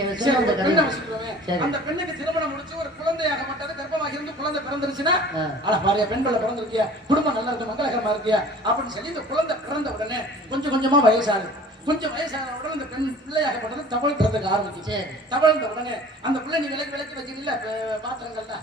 அந்த பெண்ணுக்கு திருமணம் முடிச்சு ஒரு குழந்தையாக மாட்டாது, கர்ப்பமாக இருந்து குழந்தை பிறந்துருச்சுன்னா, பாரியா பெண் பிள்ளை பிறந்திருக்கியா, குடும்பம் நல்லா இருக்கு, மங்களகரமா இருக்கியா அப்படின்னு சொல்லி இந்த குழந்தை பிறந்த உடனே கொஞ்சம் கொஞ்சமா வயசாகுது. கொஞ்சம் வயசான உடனே இந்த பெண் பிள்ளையாகப்பட்டது தவள் பிறந்துக்க ஆரம்பிச்சு. தவழ்ந்த உடனே அந்த பிள்ளை நீ விலக்கி வச்சிருக்கீங்கள பாத்திரங்கள்ல,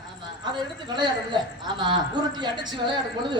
அதை எடுத்து விளையாடும்ல, உருட்டி அடிச்சு விளையாடும் பொழுது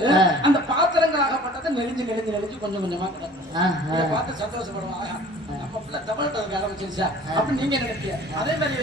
அந்த பாத்திரங்களாகப்பட்டது நெளிஞ்சு நெளிஞ்சு நெளிஞ்சு கொஞ்சம் கொஞ்சமா கிடக்கும். பார்த்து சந்தோஷப்படுவாங்க, நம்ம பிள்ளை தவழ்றதுக்கு ஆரம்பிச்சிருச்சா அப்படின்னு நீங்க நினைப்பீங்க. அதே மாதிரி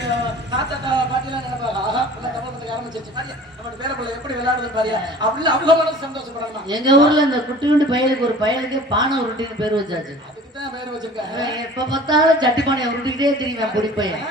தாத்தா பாட்டிலாம் நினைப்பாங்க, ஆஹா பிள்ளை தவழ்றதுக்கு ஆரம்பிச்சிருச்சு பாரியா, நம்ம பேர பிள்ளை எப்படி விளையாடுது பாரியா அப்படின்னு அவங்க மனசு சந்தோஷப்படலாம். எங்க ஊர்ல இந்த குட்டியுண்டு பயலுக்கு ஒரு பயலுக்கு பானை உருட்டின்னு பேர் வச்சாச்சு. அதுக்குதான் பேர் வச்சிருக்காங்க. எப்ப பார்த்தாலும் சட்டி பானையை உருட்டிக்கிட்டே தெரியும் பொடி பையன்.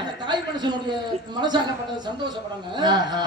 அந்த தாய் மனுஷனுடைய மனசாகப்பட்டது சந்தோஷப்படுறாங்க.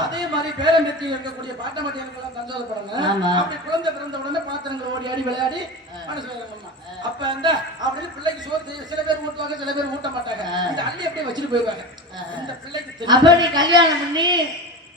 அதே மாதிரி பேரம்பேத்தி இருக்கக்கூடிய பாட்டமாட்டியெல்லாம் சந்தோஷப்படுறாங்க. அப்படி குழந்தை பிறந்த உடனே பாத்திரங்கள் ஓடி ஆடி விளையாடி மனசு வேதமா. அப்ப அந்த அப்படின்னு பிள்ளைக்கு சோறு சில பேர் ஊட்டுவாங்க, சில பேர் ஊட்ட மாட்டாங்க. இந்த அள்ளி அப்படியே வச்சுட்டு போயிருவாங்க. இந்த பிள்ளைக்கு அப்ப நீ கல்யாணம் பண்ணி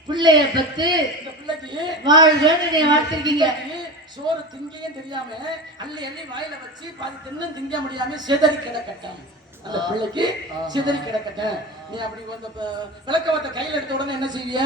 பிள்ளைய பத்து இந்த பிள்ளைக்கு வாழ்வேன்னு நீ வாழ்த்திருக்கீங்க. சோறு திங்கையும் தெரியாம அள்ளி அள்ளி வாயில வச்சு பாதி தின்னும் திங்க முடியாம சிதறி கிடக்கட்டும். அந்த பிள்ளைக்கு சிதறி கிடக்கட்டும். நீ அப்படி வந்து விளக்கவத்தை கையில எடுத்த உடனே என்ன செய்விய?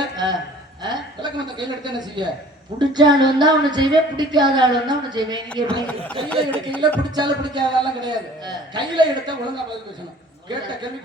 விளக்கவத்தை கையில எடுத்து என்ன செய்ய? பிடிச்ச ஆள் வந்தா அவனை செய்வேன், பிடிக்காத ஆள் வந்தா அவனை செய்வேன். நீங்க எப்படி கையில எடுக்கையில பிடிச்சாலும் பிடிக்காதாலும் கிடையாது. கையில எடுத்த ஒழுங்கா பதில் பேசணும். கேட்ட கேள்வி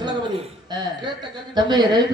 திலகவதி கேட்ட கேள்வி. தம்பி ரவி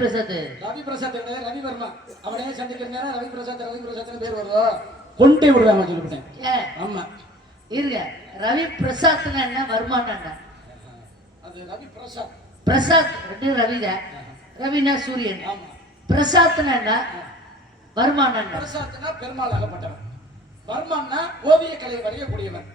பிரசாத் கிடையாது, ரவி வர்மா. அவனே சந்திக்கிற நேரம் ரவி பிரசாத் பேர் வருவோம். கொண்டே விடுறாங்க சொல்லிவிட்டேன். ஆமா இருங்க, ரவி பிரசாத்னா என்ன, வர்மானா என்ன? அது ரவி பிரசாத். பிரசாத் ரெண்டு ரவி தான். ரவினா சூரியன், ஆமா. பிரசாத்னா என்ன? வருமானம் என்ன? பிரசாத்னா பெருமாள் ஆகப்பட்டவன், வருமான்னா ஓவிய கலையை வரையக்கூடியவன்.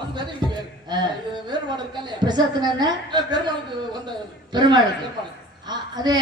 அது வேற, இது வேறு. இது வேறுபாடு இருக்கா இல்லையா? பிரசாத்னா என்ன? பெருமாளுக்கு வந்த பெருமாளுக்கு. அதே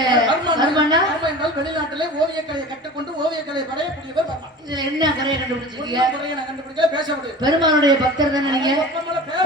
வருமானா என்றால் வெளிநாட்டிலே ஓவிய கலையை கற்றுக்கொண்டு ஓவிய கலையை வரையக்கூடியவர் வருமான். இதுல என்ன குறைய கண்டுபிடிச்சிருக்கீங்க? குறைய நான் கண்டுபிடிக்கல, பேச முடியும். பெருமாளுடைய பக்தர் தானே நீங்க?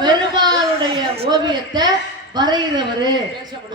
பெருமாளுடைய ஓவியத்தை வரைகிறவரு,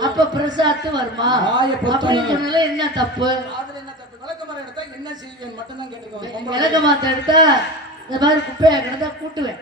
அப்ப பிரசாத் வருமா அப்படின்னு சொன்னதுல என்ன தப்பு? அதுல என்ன தப்பு? விளக்கமரம் எடுத்தா என்ன செய்வேன் மட்டும் தான் கேட்டுக்கோங்க. விளக்கமாத்த எடுத்தா இந்த மாதிரி குப்பையா கிடந்தா கூட்டுவேன்.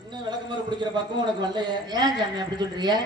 இன்னும் விளக்கமரம் பிடிக்கிற பக்கம் உனக்கு வரலையே. ஏன் சாமி அப்படி சொல்றீங்க?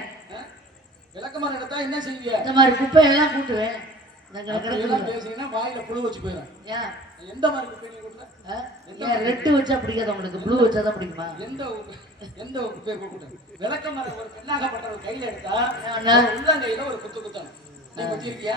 விளக்கமரம் எடுத்தா என்ன செய்வீங்க? இந்த மாதிரி குப்பையெல்லாம் கூட்டுவேன். பேசுறீங்கன்னா வாயில புழு வச்சு போயிடும். ஏன் எந்த மாதிரி குப்பை நீ கூட்டுற? ரெட்டு வச்சா பிடிக்காது உங்களுக்கு, ப்ளூ வச்சாதான் பிடிக்குமா? எந்த குப்பையை கூட்டுற? விளக்கமரம் ஒரு பெண்ணாகப்பட்டவர் கையில எடுத்தா உள்ளங்கையில ஒரு குத்து குத்தணும். நீ குத்திருக்கியா?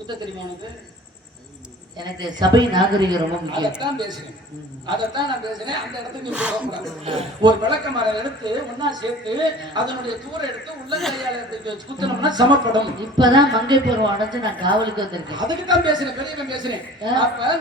குத்த தெரியுமா உனக்கு? எனக்கு சபை நாகரிகம் ரொம்ப முக்கியம். அதைத்தான் பேசுறேன், அதைத்தான் நான் பேசுறேன். அந்த இடத்துக்கு நீ போகக்கூடாது. ஒரு விளக்க மரம் எடுத்து ஒன்னா சேர்த்து அதனுடைய தூர எடுத்து உள்ளங்கையால குத்தணும்னா சமப்படும். இப்பதான் மங்கை பருவம் அடைஞ்சு நான் காவலுக்கு வந்திருக்கேன். அதுக்கு தான் பேசுறேன், பெரியவன் பேசுறேன்.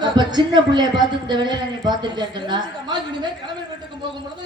அப்ப சின்ன பிள்ளைய பார்த்து இந்த வேலையில நீ பாத்துக்கிட்டேன்னு சொன்னா இனிமே கிழமை வீட்டுக்கு போகும்பொழுது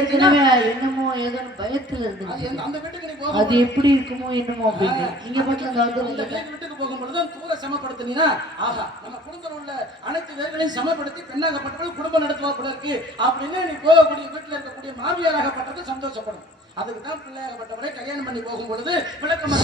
ஏற்கனவே என்னமோ ஏதோ பயத்துல இருக்கு. அந்த வீட்டுக்கு நீ போக அது எப்படி இருக்குமோ என்னமோ அப்படின்னு நீங்க பாட்டு வீட்டுக்கு போகும்பொழுது தூர சமப்படுத்தினா ஆஹா நம்ம குடும்பத்தில் உள்ள அனைத்து வேர்களையும் சமப்படுத்தி பெண்ணாகப்பட்டவர்கள் குடும்பம் நடத்துவதற்கு அப்படின்னு நீ போகக்கூடிய வீட்டில் இருக்கக்கூடிய மாமியாராகப்பட்டது சந்தோஷப்படும். அதுக்கு தான் பிள்ளையாகப்பட்டவரை கல்யாணம் பண்ணி போகும்பொழுது விளக்கமரம்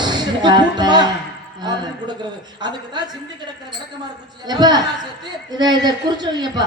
கொடுக்கிறது. அதுக்கு தான் சிந்தி கிடக்கிற விளக்கமரம் குச்சி இதை குறிச்சு வைங்கப்பா.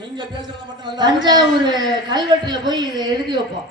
நீங்க பேசுறது மட்டும் தஞ்சாவூர் கல்வெட்டுல போய் இதை எழுதி வைப்போம்.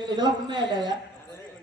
இதெல்லாம் உண்மையா இல்லையா?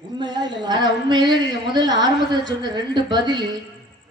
உண்மையா இல்ல? ஆனா உண்மையிலே நீங்க முதல்ல ஆரம்பத்துல சொன்ன 2 பதில்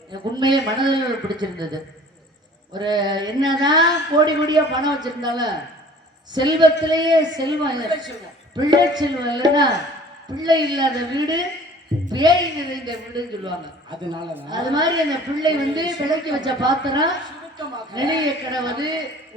எனக்கு உண்மையிலே மனதில் பிடிச்சிருந்தது. ஒரு என்னதான் கோடி கோடியா பணம் வச்சிருந்தாலும் செல்வத்திலேயே செல்வம், பிள்ளை செல்வம் இல்லைன்னா பிள்ளை இல்லாத வீடு பேய் நிறைந்த வீடுன்னு சொல்லுவாங்க. அது மாதிரி அந்த பிள்ளை விளக்கி வச்ச பாத்திரம் வெளியே கிடவது,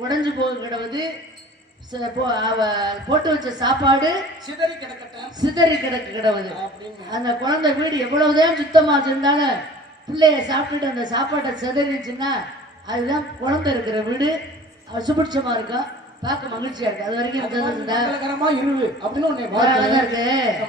உடைஞ்சு போக கிடவது, போட்டு வச்ச சாப்பாடு சிதறி கிடக்கு கிடவது. அந்த குழந்தை வீடு எவ்வளவுதான் சுத்தமா வச்சிருந்தாலும் பிள்ளைய சாப்பிட்டுட்டு அந்த சாப்பாட்டை சிதறிச்சுன்னா அதுதான் குழந்தை இருக்கிற வீடு. சுபிட்சமா இருக்கும், பார்க்க மகிழ்ச்சியா இருக்கு. அது வரைக்கும் இருக்கு.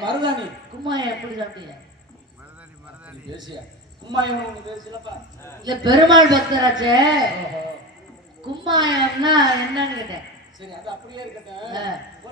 மருதாணி கும்மாயம் எப்படி சாப்பிட்டீங்க? இல்ல பெருமாள் பக்தராச்சே, கும்மாயம்னா என்னன்னு கேட்டேன்.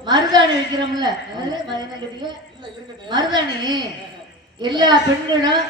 மருதாணி வைக்கிறோம்ல, என்ன கேட்டீங்க? மருதாணி எல்லா பெண்களும்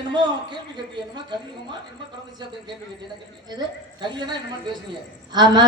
என்னமோ கேள்வி கேட்பீங்க, என்னமோ கல்யாணமா என்னமோ பிறந்துச்சு அப்படின்னு கேள்வி கேட்டீங்க. கல்யாணம் என்னமோ பேசுனீங்க. ஆமா,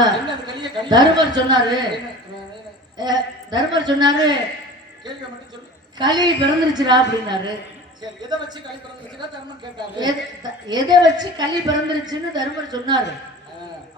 தர்மர் சொன்னாரு, கேள்வி மட்டும் சொல்லு. களி பிறந்துருச்சுடா அப்படின்னாரு. எதை வச்சு களி பிறந்துருச்சுன்னா தர்மன் கேட்டாரு. எதை வச்சு களி பிறந்துருச்சுன்னு தர்மர் சொன்னாரு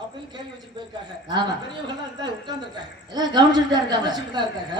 அப்படின்னு கேள்வி வச்சுட்டு போயிருக்காங்க. ஆமா, பெரியவர்கள் எல்லாம் உட்கார்ந்துருக்காங்க, எல்லாம் கவனிச்சுட்டு தான் இருக்காங்க.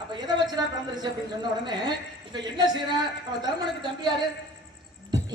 அப்ப எதை வச்சுதான் பிறந்துருச்சு அப்படின்னு சொன்ன உடனே இப்ப என்ன செய்யறான்? அவன் தர்மனுக்கு தம்பி யாரு?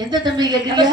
எந்த தம்பி கேட்டீங்க?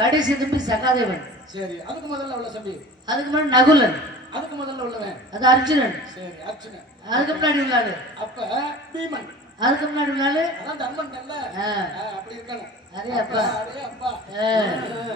கடைசி தம்பி சகாதேவன். சரி, அதுக்கு முதல்ல உள்ள தம்பி? அதுக்கு முன்னாடி நகுலன். அதுக்கு முதல்ல உள்ளவன்? அது அர்ஜுனன். சரி, அர்ஜுனன். அதுக்கு முன்னாடி உள்ளாரு அப்ப பீமன். அதுக்கு முன்னாடி உள்ளாரு அதான் தர்மன். அப்படி இருக்கானே. அரே அப்பா,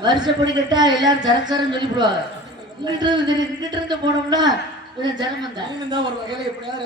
வருஷப்படி கேட்டா எல்லாரும் சரச்சரம் சொல்லி போடுவாங்க. இங்கிட்ட இருந்து போனோம்னா கொஞ்சம் ஜனமன் தான். ஒரு வகையில எப்படியாவது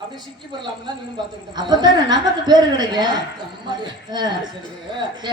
அப்படியே சிக்கி போடலாம்னா நீங்க பாத்துக்கிட்டோம். அப்பதானே நமக்கு பேரு கிடைக்கும்.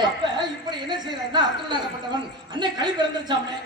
அப்ப இப்படி என்ன செய்யறாருன்னா அர்ஜுனாகப்பட்டவன் அண்ணன் களி பிறந்துருச்சாமே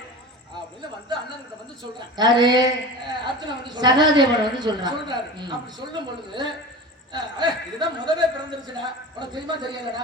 அப்படின்னு அண்ணன் சொல்றான். யாரு? அர்ஜுனா சகாதேவன் சொல்றான். அப்படி சொல்லும் பொழுது இதுதான் முதவே பிறந்துருச்சுடா, உனக்கு தெரியுமா தெரியாதடா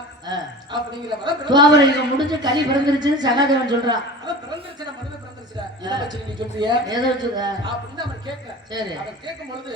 அப்படிங்கிற மாதிரி முடிஞ்சு களி பிறந்துருச்சுன்னு சகாதேவன் சொல்றான். அதான் பிறந்துருச்சுடா, முதவே பிறந்துருச்சுடா, எதை வச்சு நீ சொல்றியா? எதை வச்சுதா அப்படின்னு அவன் கேட்கல. சரி, அவன் கேட்கும் பொழுது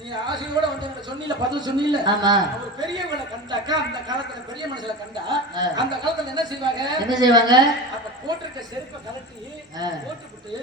நீ ஆசையோட சொன்னில, பதில் சொன்னில. ஆமா, அவர் பெரியவங்களை கண்டாக்கா, அந்த காலத்துல பெரிய மனுஷனை கண்டா அந்த காலத்துல என்ன செய்வாங்க? அப்ப போட்டிருக்க செருப்பை கலட்டி போட்டுக்கிட்டு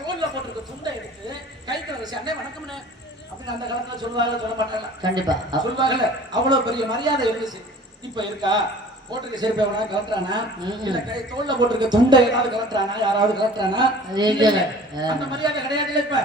தோல்ல போட்டிருக்க துண்டை எடுத்து கைக்குள்ள வச்சு அண்ணே வணக்கம்னு அப்படின்னு அந்த காலத்துல சொல்லுவாங்க. சொல்ல மாட்டாங்க, கண்டிப்பா சொல்லுவாங்கல்ல. அவ்வளவு பெரிய மரியாதை இருந்துச்சு. இப்ப இருக்கா? போட்டிருக்க செருப்பை எவனா கலட்டுறானா? இல்ல தோல்ல போட்டிருக்க துண்டை ஏதாவது கலட்டுறானா? யாராவது கலட்டுறானா? அந்த மரியாதை கிடையாது இப்ப.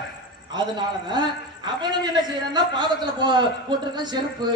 அதனாலதான் அவனும் என்ன செய்யறான்னா பாதத்துல போட்டிருக்கான் செருப்பு,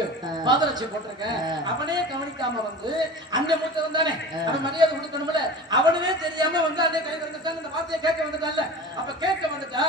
பாதரட்சி போட்டிருக்கேன். அவனே கவனிக்காம வந்து அண்ணன் மூத்தவன் தானே, அவன் மரியாதை கொடுக்கணும்ல. அவனுமே தெரியாம வந்து அண்ணன் கை வந்துட்டான், இந்த வார்த்தையை கேட்க வந்துட்டான்ல. அப்ப கேட்க வந்துட்டா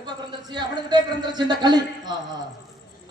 எப்ப பிறந்துருச்சு, அவனுக்கிட்டே பிறந்துருச்சு இந்த களி.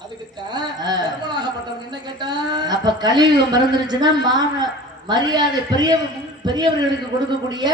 அதுக்குத்தான் பெருமாளாகப்பட்டவன் என்ன கேட்டான், அப்ப கலியுகம் பிறந்துருச்சுன்னா மரியாதை பெரியவர்களுக்கு கொடுக்கக்கூடிய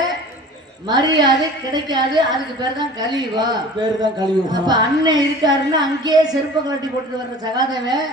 மரியாதை கிடைக்காது. அதுக்கு பேர் தான் கலியுகம். பேர் தான் கலியுகம். அப்ப அண்ணன் இருக்காருன்னா அங்கேயே செருப்ப கட்டி போட்டுட்டு வர்ற சகாதேவன்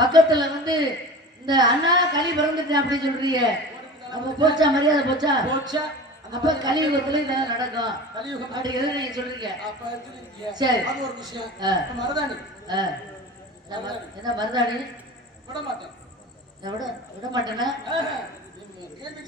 பக்கத்துல வந்து இந்த அண்ணா களி பிறந்துட்டேன் அப்படின்னு சொல்றீங்க. அப்ப போச்சா மரியாதை போச்சா? போச்சா? அப்ப கலியுகத்துல இதெல்லாம் நடக்கும் அப்படிங்கிறத நீங்க சொல்றீங்க. சரி, அது ஒரு விஷயம். மருதாணி என்ன மருதாணி விட மாட்டேன், விட மாட்டேன்னா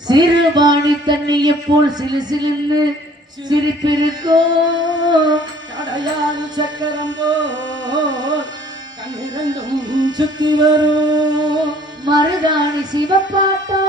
சிறுபாணி தண்ணியை போல் சிலு சிலுன்னு சிரிப்பிருக்கோ, கடையால் சக்கரம் போல் கண்ணிரண்டும் சுத்தி வரும், மருதாணி சிவப்பாட்டா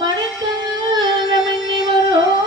மணிக்கல் மின்னி வரும்,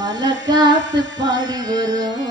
மலர் காத்து பாடி வரும்,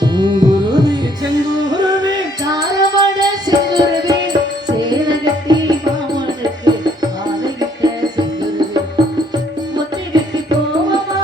செங்குருவி செங்குருவி தாரமட செங்குருவி சேரகத்தி மாமனுக்கு மாலையிட்ட செங்குருவி முத்தி வெட்டி போவமா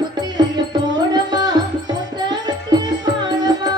முத்திரைய போடமா முத்தவற்றி பாடமா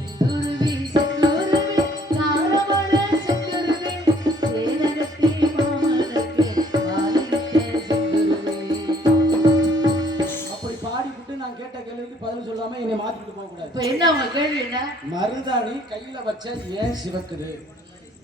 செங்குருவி செங்குருவி தாரமட செங்குருவி சேரகத்தி மாமனுக்கு பதில் சொல்லாம என்னை மாத்திட்டு போக கூடாது. இப்ப என்ன உங்க கேள்வி என்ன? மருதாணி கையில வச்ச ஏன் சிவக்குது?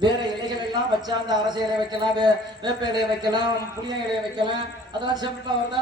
வேற இலைகள் எல்லாம் வச்சா அந்த அரச இலை வைக்கலாம், வேப்ப இலையை வைக்கலாம், புளிய இலையை வைக்கலாம், அதெல்லாம் சிவப்பா வருதா?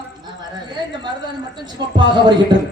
ஏன் இந்த மருதாணி மட்டும் சிவப்பாக வருகின்றது?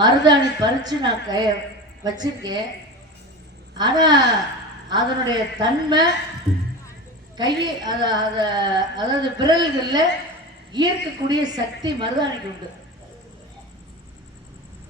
மருதாணி பறிச்சு நான் வச்சிருக்கேன். ஆனா அதனுடைய தன்மை அதாவது விரல்கள்ல ஈர்க்கக்கூடிய சக்தி மருதாணிக்கு உண்டு.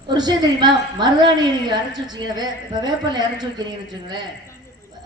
ஒரு விஷயம் தெரியுமா, மருதாணியை நீங்க அரைச்சு வச்சீங்க, இப்ப வேப்பலை அரைச்சு வைக்கிறீங்கன்னு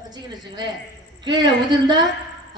வச்சுங்களேன், கீழே உதிர்ந்தா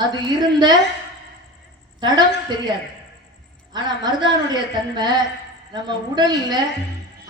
அது இருந்த தடம் தெரியாது. ஆனா மருதானுடைய தன்மை நம்ம உடல்ல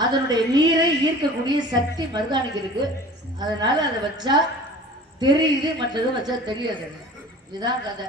அதனுடைய நீரை ஈர்க்கக்கூடிய சக்தி மருதாணிக்கு இருக்கு. அதனால அதை வச்சா தெரியுது, மற்றது வச்சா தெரியாது. இதுதான் கதை.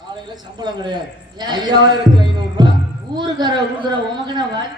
காலையில சம்பளம் கிடையாது, 5500 ரூபாய் ஊருக்கார கொடுக்குற உமக்குனா வாங்கி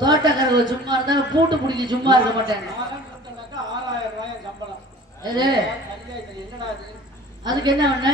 தோட்டக்காரங்க சும்மா இருந்தா பூட்டு பிடிக்க சும்மா இருக்க மாட்டாங்க. 6000 ரூபாய் சம்பளம். அதுக்கு என்ன பண்ண,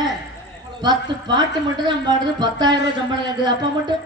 10 பாட்டு மட்டும் தான் பாடுது, 10,000 ரூபாய் சம்பளம் கேட்குது. அப்பா மட்டும்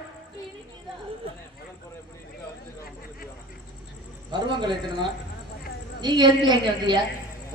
பருவங்கள் எத்தனை? நீங்க எதுக்கு எங்க வந்தியா?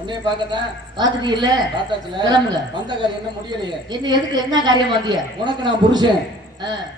உன்னைய பார்க்கத்தான். பாத்துட்டீல்ல, பார்த்தாச்சுல. கிளம்புங்க. வந்த காரியம் என்ன முடியலையே. என்ன எதுக்கு, என்ன காரியம் வந்தியா? உனக்கு நான் புருஷன்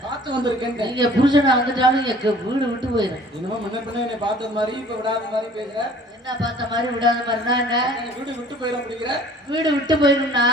பார்த்து வந்திருக்கேன். நீங்க புருஷனா வந்துட்டாலும் வீடு விட்டு போயிடும். இன்னும் முன்ன பின்ன என்னை பார்த்தது மாதிரி இப்ப விடாத மாதிரி பேசுற. என்ன பார்த்த மாதிரி விடாத மாதிரினா என்ன? வீடு விட்டு போயிட முடிக்கிற. வீடு விட்டு போயிடும்னா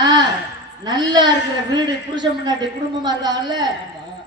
நல்லா இருக்கிற வீடு, புருஷன் முன்னாடி குடும்பமா இருக்காங்கல்ல,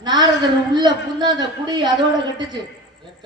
நாரதர் உள்ள புந்தா அந்த குடி அதோட கட்டுச்சு,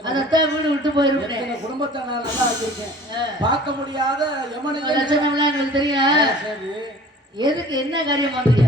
அதத்தான் வீடு விட்டு போயிடும். குடும்பத்தை நான் நல்லா வச்சிருக்கேன், பார்க்க முடியாத லட்சணம்லாம் எங்களுக்கு தெரியும். எதுக்கு, என்ன காரியம் வந்தீங்க?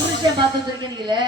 புருஷன் பார்த்து வந்திருக்கீங்களே,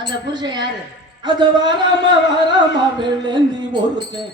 அந்த புருஷன் யாரு? அது வாராமா வாராமா வெள்ளேந்தி ஒருத்தன்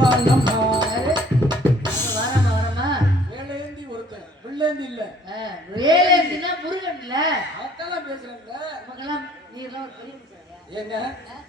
வாராமா வாராமா வேலேந்தி ஒருத்தன், வெள்ளேந்தி இல்ல, வேலேந்தினா முருகன் இல்ல. அதெல்லாம் பேசுறேன்ல. நமக்கெல்லாம் நீ எல்லாம் ஒரு பெரிய ஏங்க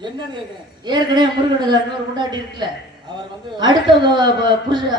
என்னன்னு கேக்குறேன். ஏற்கனவே முருகனுக்கு இன்னொரு கொண்டாட்டி இருக்குல்ல, அவர் வந்து அடுத்த புருஷன்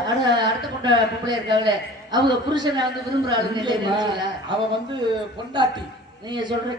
அடுத்த கொண்ட பொம்பளை இருக்காங்களே, அவங்க புருஷனை வந்து விரும்புற ஆளுங்க. அவ வந்து பொண்டாட்டி. நீங்க சொல்ற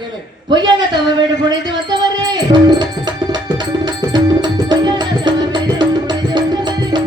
கேளு. பொய்யான தவ வீடு புனைந்து வந்தவரே, பொய்யான தவ வீடு புனைந்து வந்தவரே,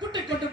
போட்டு போட்டு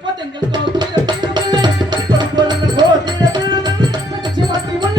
போட்டு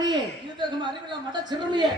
புரியே இருதகம் அறிவில்லா மட சிறுமியே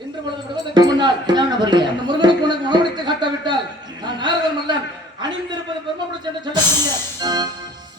இன்று பொழுது விடுவதற்கு முன்னால் என்ன புரியே அந்த முருகனுக்கு உனக்கு மனவடித்து காட்டாவிட்டால் நான் நாரதன் மல்லன் அணிந்திருப்பது பெருமபுடி சென்று சொல்லக்கூடிய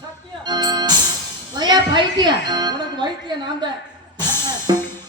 சத்தியம் வயா பைத்தியா உனக்கு வைத்தியம் நான் தான்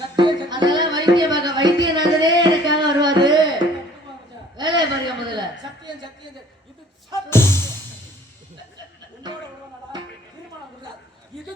சத்தியம் அதெல்லாம் வைத்தியநாதரே எனக்காக வருவாரு வேலை பாருங்க முதல்ல சத்தியம் சத்தியம் இது சத்தியம் உன்னோட வருவானடா தீர்மானம் இல்ல இது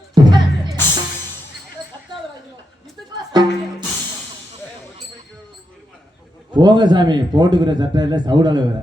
போங்க சாமி, போட்டுக்கிற சட்டை இல்ல சவுடால வேற.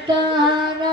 தந்தனத்தானா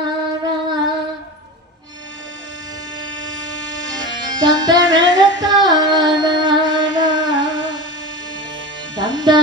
தந்தனத்தானா தந்தா